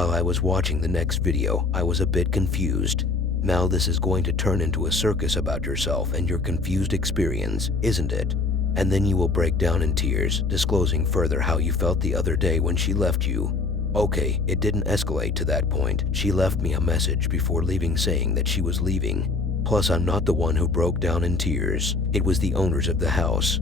While I was watching the next video, I was a bit confused. Now this is going to turn into a circus about yourself and your confused experience, isn't it? And then you will break down in tears, disclosing further how you felt the other day when she left you. Okay, it didn't escalate to that point. She left me a message before leaving saying that she was leaving. Plus, I'm not the one who broke down in tears. It was the owners of the house.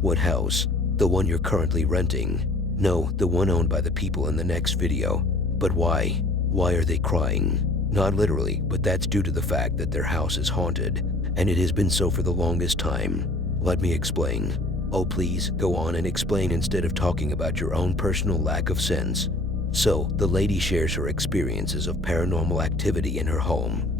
What house? The one you're currently renting. No, the one owned by the people in the next video. But why? Why are they crying? Not literally, but that's due to the fact that their house is haunted, and it has been so for the longest time. Let me explain. Oh, please, go on and explain instead of talking about your own personal lack of sense. So, the lady shares her experiences of paranormal activity in her home.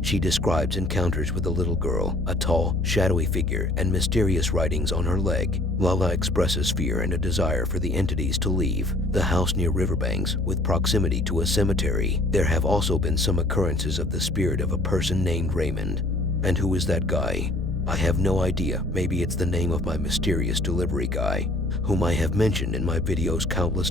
She describes encounters with a little girl, a tall, shadowy figure, and mysterious writings on her leg. Lala expresses fear and a desire for the entities to leave the house near riverbanks with proximity to a cemetery. There have also been some occurrences of the spirit of a person named Raymond. And who is that guy? I have no idea. Maybe it's the name of my mysterious delivery guy, whom I have mentioned in my videos countless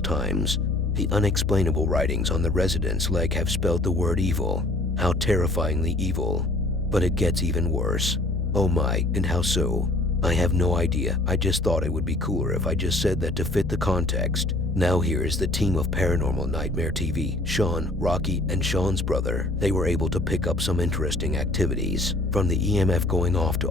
times. The unexplainable writings on the resident's leg have spelled the word evil. How terrifyingly evil. But it gets even worse. Oh my, and how so? I have no idea. I just thought it would be cooler if I just said that to fit the context. Now here is the team of Paranormal Nightmare TV, Sean, Rocky, and Sean's brother. They were able to pick up some interesting activities, from the EMF going off to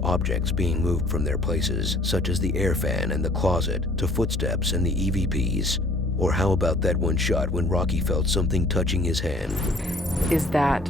objects being moved from their places, such as the air fan and the closet, to footsteps and the EVPs. Or how about that one shot when Rocky felt something touching his hand? Is that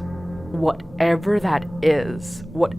whatever it is, what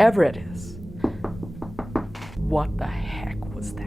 the heck was that?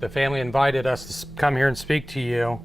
The family invited us to come here and speak to you.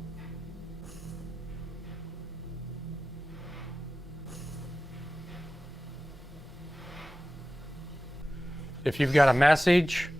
If you've got a message,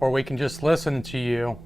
or we can just listen to you.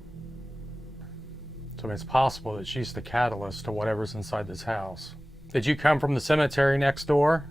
So it's possible that she's the catalyst to whatever's inside this house. Did you come from the cemetery next door?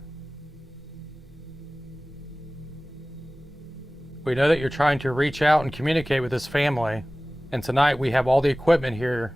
We know that you're trying to reach out and communicate with this family, and tonight we have all the equipment here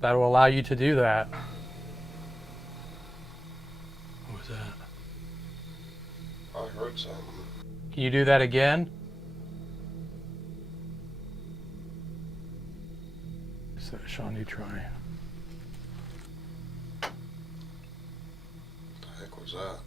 that will allow you to do that. What was that? I heard something. Can you do that again? So, Sean, you try. What the heck was that?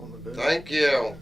On the bed. Thank you.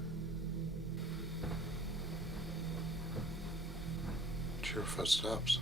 It's your footsteps.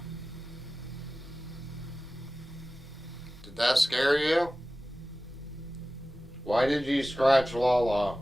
Did that scare you? Why did you scratch Lala?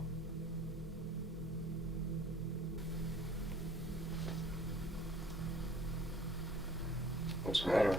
What's the matter?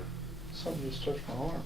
Something just touched my arm.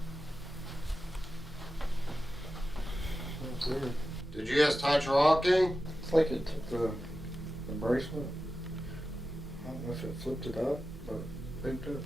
That was weird. Did you just touch Rocky? It's like it took the bracelet. I don't know if it flipped it up, but it picked it.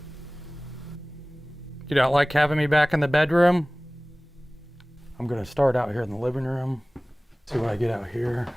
You don't like having me back in the bedroom? I'm gonna start out here in the living room. See what I get out here.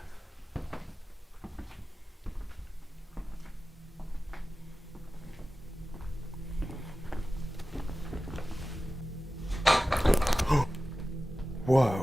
Whoa.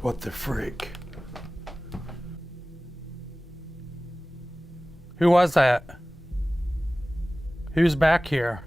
What the freak? Who was that? Who's back here?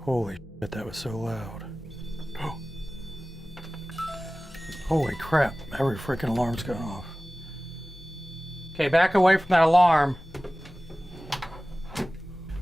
Holy shit, that was so loud. Holy crap, every freaking alarm's going off. Okay, back away from that alarm.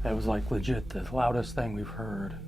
That was like legit the loudest thing we've heard.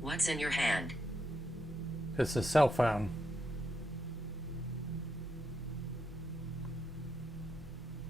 What's in your hand? It's a cell phone.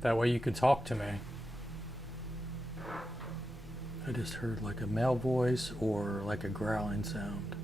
That way you can talk to me. I just heard like a male voice or like a growling sound.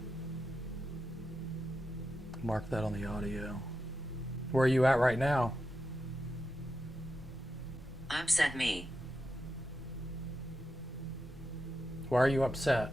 Mark that on the audio. Where are you at right now? Upset me. Why are you upset?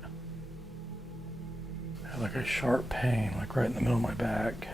Like a sharp pain, like right in the middle of my back.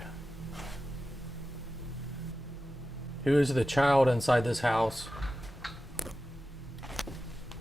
Who is the child inside this house?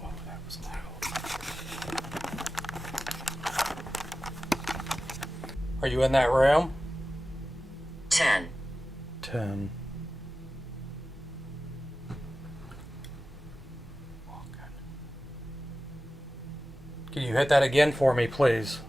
Whoa, that was loud. Are you in that room? 10. 10. Can you hit that again for me, please?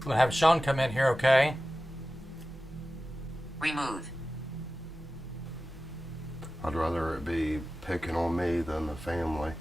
I'm gonna have Sean come in here, okay? Remove. I'd rather it be picking on me than the family.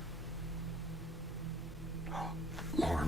Lord.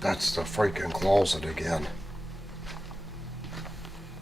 That's the freaking closet again.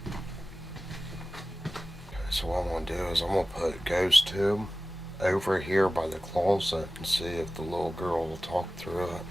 Okay, so what I'm gonna do is I'm gonna put Ghost Tube over here by the closet and see if the little girl will talk through it.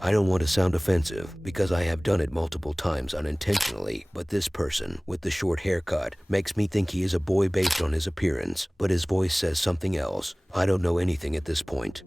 I don't want to sound offensive because I have done it multiple times unintentionally, but this person with the short haircut makes me think he is a boy based on his appearance, but his voice says something else. I don't know anything at this point.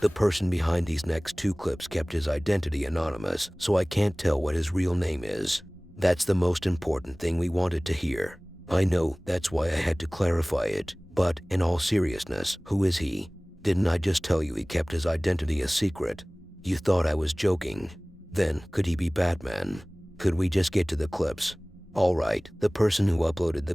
The person behind these next two clips kept his identity anonymous, so I can't tell what his real name is. That's the most important thing we wanted to hear. I know that's why I had to clarify it, but in all seriousness, who is he? Didn't I just tell you he kept his identity a secret? You thought I was joking. Then, could he be Batman? Could we just get to the clips? Alright, the person who uploaded the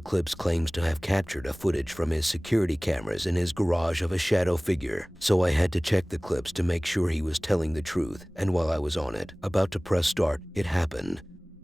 clips claims to have captured a footage from his security cameras in his garage of a shadow figure, so I had to check the clips to make sure he was telling the truth, and while I was on it, about to press start, it happened.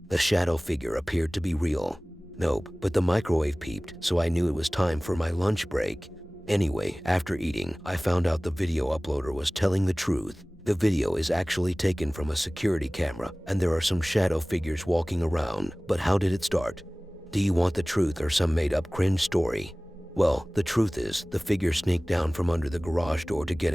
The shadow figure appeared to be real. Nope, but the microwave peeped, so I knew it was time for my lunch break. Anyway, after eating, I found out the video uploader was telling the truth. The video is actually taken from a security camera, and there are some shadow figures walking around. But how did it start? Do you want the truth or some made-up cringe story? Well, the truth is, the figure sneaked down from under the garage door to get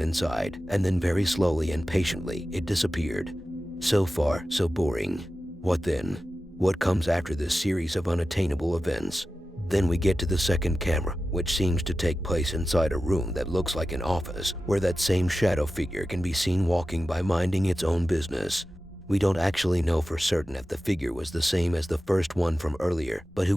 inside, and then very slowly and patiently, it disappeared. So far, so boring. What then? What comes after this series of unattainable events? Then we get to the second camera, which seems to take place inside a room that looks like an office, where that same shadow figure can be seen walking by minding its own business. We don't actually know for certain if the figure was the same as the first one from earlier, but who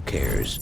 cares?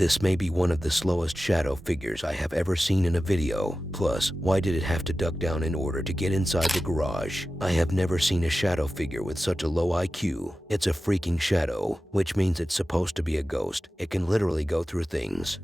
This may be one of the slowest shadow figures I have ever seen in a video. Plus, why did it have to duck down in order to get inside the garage? I have never seen a shadow figure with such a low IQ. It's a freaking shadow, which means it's supposed to be a ghost. It can literally go through things.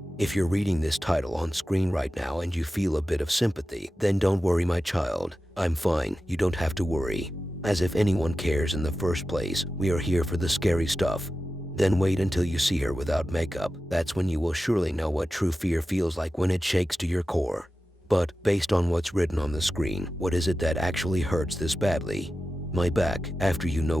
If you're reading this title on screen right now and you feel a bit of sympathy, then don't worry, my child. I'm fine, you don't have to worry. As if anyone cares in the first place, we are here for the scary stuff. Then wait until you see her without makeup. That's when you will surely know what true fear feels like when it shakes to your core. But based on what's written on the screen, what is it that actually hurts this badly? My back, after you know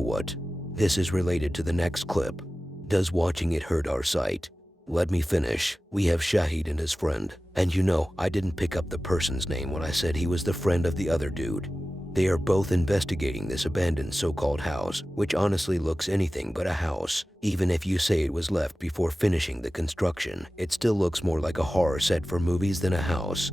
what. This is related to the next clip. Does watching it hurt our sight? Let me finish. We have Shahid and his friend. And you know, I didn't pick up the person's name when I said he was the friend of the other dude. They are both investigating this abandoned so-called house, which honestly looks anything but a house. Even if you say it was left before finishing the construction, it still looks more like a horror set for movies than a house.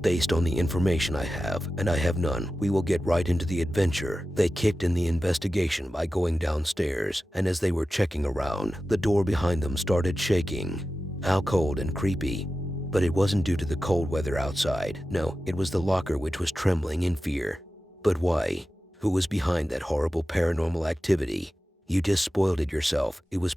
Based on the information I have, and I have none, we will get right into the adventure. They kicked in the investigation by going downstairs, and as they were checking around, the door behind them started shaking. How cold and creepy. But it wasn't due to the cold weather outside. No, it was the locker which was trembling in fear. But why? Who was behind that horrible paranormal activity? You just spoiled it yourself. It was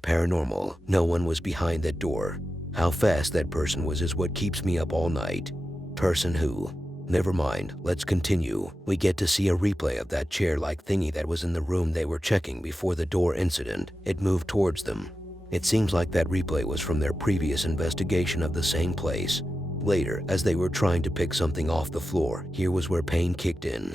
paranormal. No one was behind that door. How fast that person was is what keeps me up all night. Person who? Never mind, let's continue. We get to see a replay of that chair-like thingy that was in the room they were checking before the door incident. It moved towards them. It seems like that replay was from their previous investigation of the same place. Later, as they were trying to pick something off the floor, here was where pain kicked in.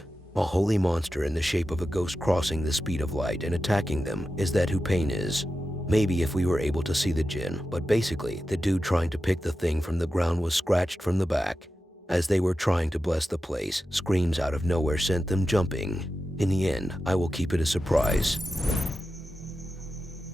A holy monster in the shape of a ghost crossing the speed of light and attacking them. Is that who pain is? Maybe if we were able to see the jinn, but basically, the dude trying to pick the thing from the ground was scratched from the back. As they were trying to bless the place, screams out of nowhere sent them jumping. In the end, I will keep it a surprise.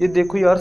ये देखो यार,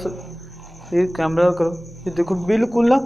ये camera करो, ये देखो बिल्कुल ना,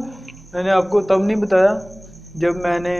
मैंने आपको तब नहीं बताया जब मैंने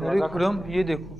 अरे खुरम ये देखो,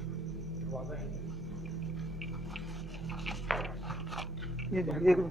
ये देखो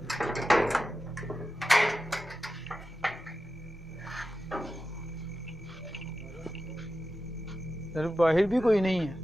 यार, बाहर भी कोई नहीं है।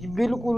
ये बिल्कुल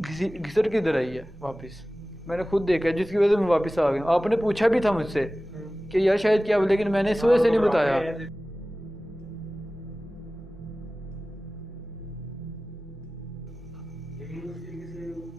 घिसट के इधर आई है वापस। मैंने खुद देखा है, जिसकी वजह से मैं वापस आ गया। आपने पूछा भी था मुझसे कि यार शायद क्या, लेकिन मैंने इस वजह से नहीं बताया।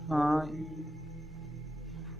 हाँ,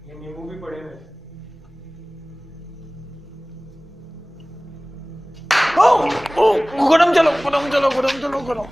ये नींबू भी पड़े हैं। गरम चलो, गरम चलो, गरम चलो, गरम।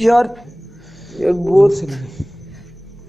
यार यार बहुत से लगे।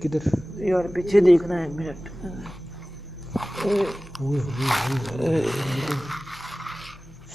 किधर यार? पीछे देखना है, मिनट।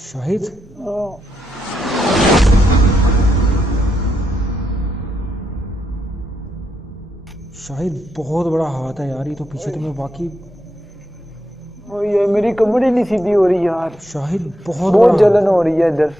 शाहिद शाहिद बहुत बड़ा हाथ है यार, ये तो पीछे तुम्हें बाकी। यार मेरी कमर ही नहीं सीधी हो रही यार। शाहिद बहुत जलन हो रही है इधर।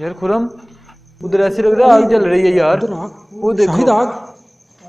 यार खुरम, उधर ऐसे लग रहा है आग जल रही है यार। वो देखो शाहिद, आग।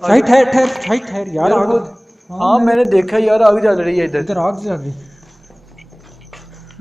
शाहिद ठहर ठहर, शाहिद ठहर यार, आग। हाँ मैंने देखा यार, आग जल रही है इधर। इधर आग जल रही।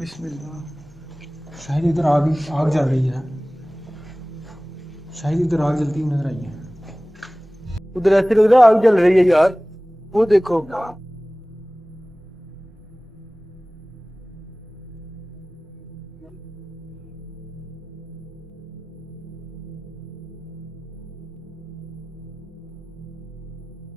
बिस्मिल्लाह। शाहिद इधर आग जल रही है। शाहिद इधर आग जलती हुई नजर आई है। उधर ऐसे लग रहा है आग जल रही है यार। वो देखो।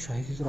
शायद इधर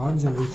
आग जल रही थी।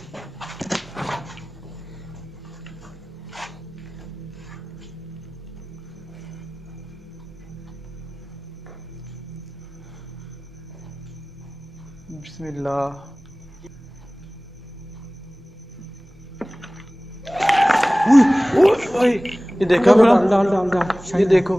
बिस्मिल्लाह। ये देखो, डाल डाल डाल डाल। ये देखो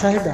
शाहिद,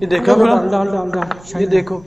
ये देखो, डाल डाल डाल डाल। ये देखो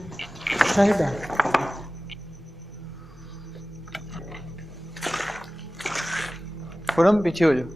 शाहिद। खुरम पीछे हो जाओ।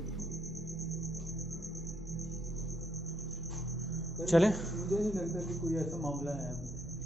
चले मुझे नहीं लगता कि कोई ऐसा मामला है।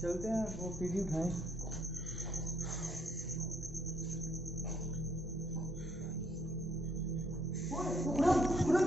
चलते हैं वो पीढ़ी उठाएं।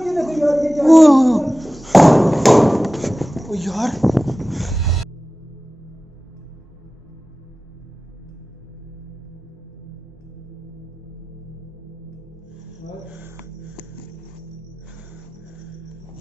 ये देखो यार, ये क्या ओ यार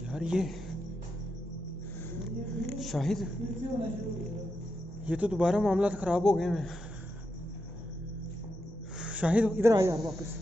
यार ये शाहिद, ये तो दोबारा मामला खराब हो गए हैं। शाहिद इधर आ यार वापस।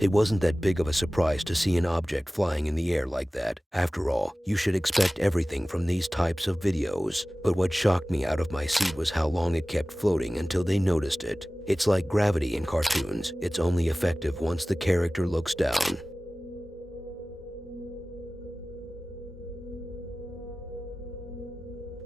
It wasn't that big of a surprise to see an object flying in the air like that. After all, you should expect everything from these types of videos. But what shocked me out of my seat was how long it kept floating until they noticed it. It's like gravity in cartoons. It's only effective once the character looks down.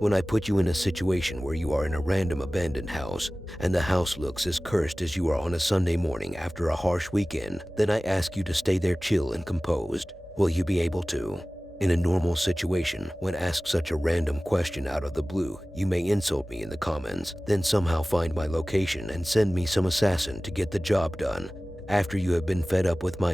When I put you in a situation where you are in a random abandoned house, and the house looks as cursed as you are on a Sunday morning after a harsh weekend, then I ask you to stay there chill and composed. Will you be able to? In a normal situation, when asked such a random question out of the blue, you may insult me in the comments, then somehow find my location and send me some assassin to get the job done, after you have been fed up with my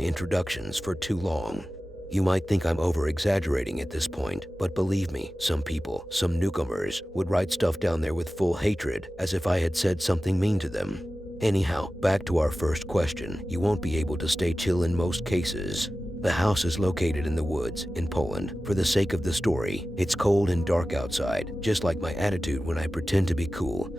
introductions for too long. You might think I'm over-exaggerating at this point, but believe me, some people, some newcomers, would write stuff down there with full hatred, as if I had said something mean to them. Anyhow, back to our first question, you won't be able to stay chill in most cases. The house is located in the woods, in Poland. For the sake of the story, it's cold and dark outside, just like my attitude when I pretend to be cool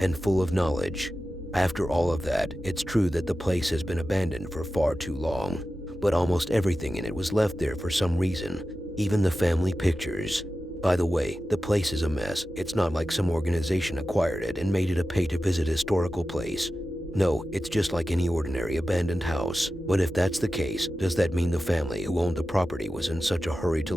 and full of knowledge. After all of that, it's true that the place has been abandoned for far too long. But almost everything in it was left there for some reason, even the family pictures. By the way, the place is a mess. It's not like some organization acquired it and made it a pay-to-visit historical place. No, it's just like any ordinary abandoned house. But if that's the case, does that mean the family who owned the property was in such a hurry to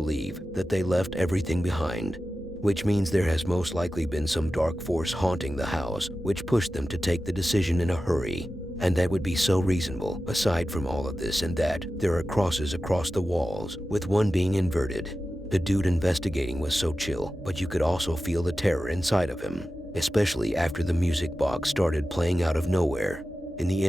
leave that they left everything behind? Which means there has most likely been some dark force haunting the house, which pushed them to take the decision in a hurry. And that would be so reasonable. Aside from all of this and that, there are crosses across the walls, with one being inverted. The dude investigating was so chill, but you could also feel the terror inside of him, especially after the music box started playing out of nowhere. In the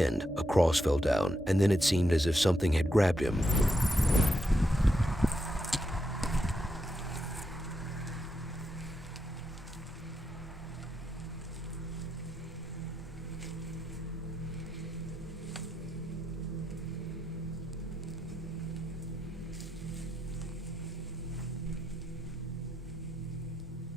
end, a cross fell down, and then it seemed as if something had grabbed him.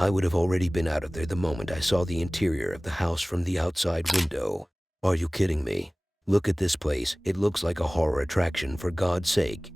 I would have already been out of there the moment I saw the interior of the house from the outside window. Are you kidding me? Look at this place. It looks like a horror attraction, for God's sake.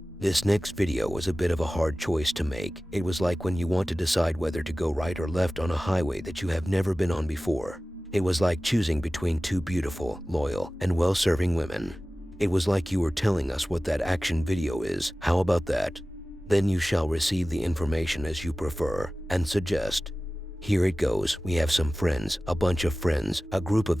This next video was a bit of a hard choice to make. It was like when you want to decide whether to go right or left on a highway that you have never been on before. It was like choosing between two beautiful, loyal, and well-serving women. It was like you were telling us what that action video is. How about that? Then you shall receive the information as you prefer and suggest. Here it goes. We have some friends, a bunch of friends, a group of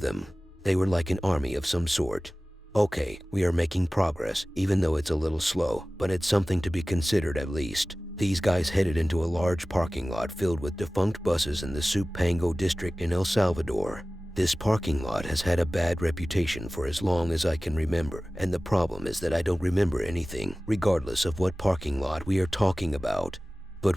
them. They were like an army of some sort. Okay, we are making progress, even though it's a little slow, but it's something to be considered at least. These guys headed into a large parking lot filled with defunct buses in the Supango district in El Salvador. This parking lot has had a bad reputation for as long as I can remember, and the problem is that I don't remember anything, regardless of what parking lot we are talking about. But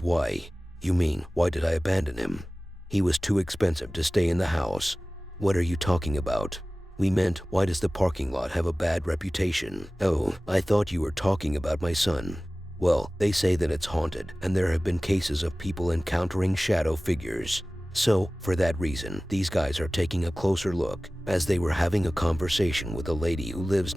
why? You mean, why did I abandon him? He was too expensive to stay in the house. What are you talking about? We meant, why does the parking lot have a bad reputation? Oh, I thought you were talking about my son. Well, they say that it's haunted, and there have been cases of people encountering shadow figures. So, for that reason, these guys are taking a closer look, as they were having a conversation with a lady who lives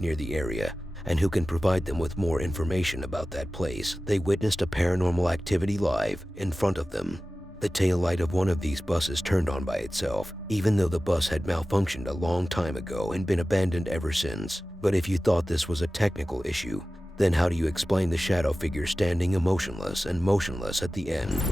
near the area, and who can provide them with more information about that place. They witnessed a paranormal activity live in front of them. The taillight of one of these buses turned on by itself, even though the bus had malfunctioned a long time ago and been abandoned ever since. But if you thought this was a technical issue, then how do you explain the shadow figure standing emotionless and motionless at the end?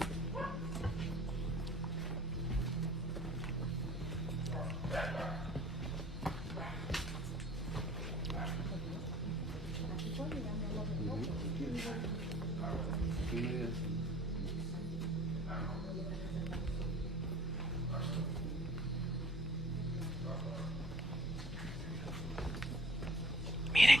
Miren.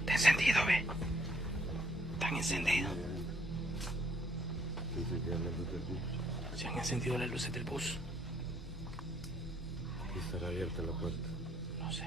Está encendido, ve. Están encendidos. Se han encendido las luces del bus. ¿Estará abierta la puerta? No sé.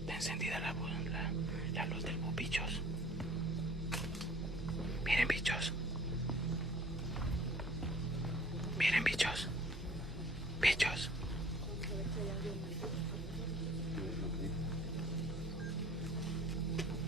Está encendida la luz del bus, bichos. Miren, bichos. Miren, bichos. Bichos.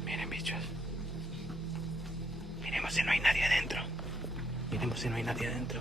Miren, bichos. Miremos si no hay nadie adentro. Miremos si no hay nadie adentro.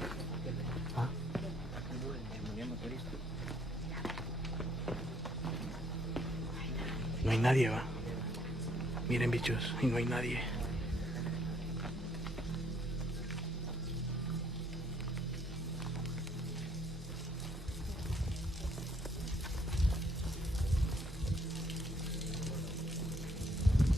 ¿Ah? No hay nadie, va. Miren, bichos, y no hay nadie.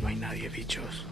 No hay nadie, bichos.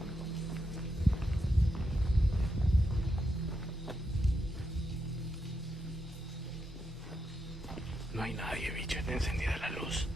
No hay nadie, bicho. Está encendida la luz.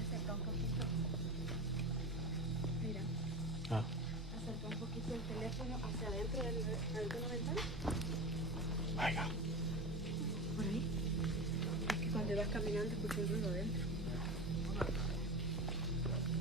Acerca un poquito. Mira. Ah. Acerca un poquito el teléfono hacia adentro de la ventana. Vaya. Por ahí. Es que cuando vas caminando escucho un ruido adentro.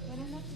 Buenas noches.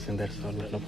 encender solo, loco.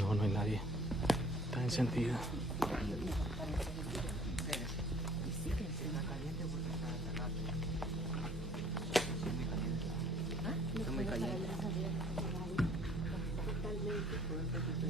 No, no hay nadie. Está encendido.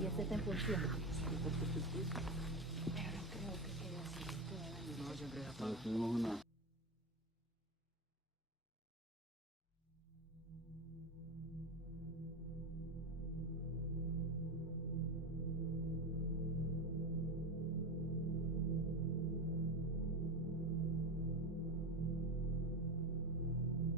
Y este está en función.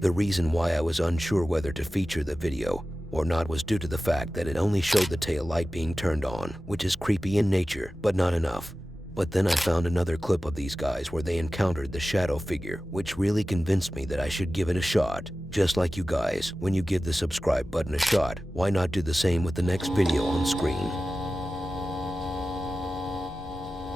The reason why I was unsure whether to feature the video or not was due to the fact that it only showed the tail light being turned on, which is creepy in nature, but not enough. But then I found another clip of these guys where they encountered the shadow figure, which really convinced me that I should give it a shot. Just like you guys, when you give the subscribe button a shot, why not do the same with the next video on screen?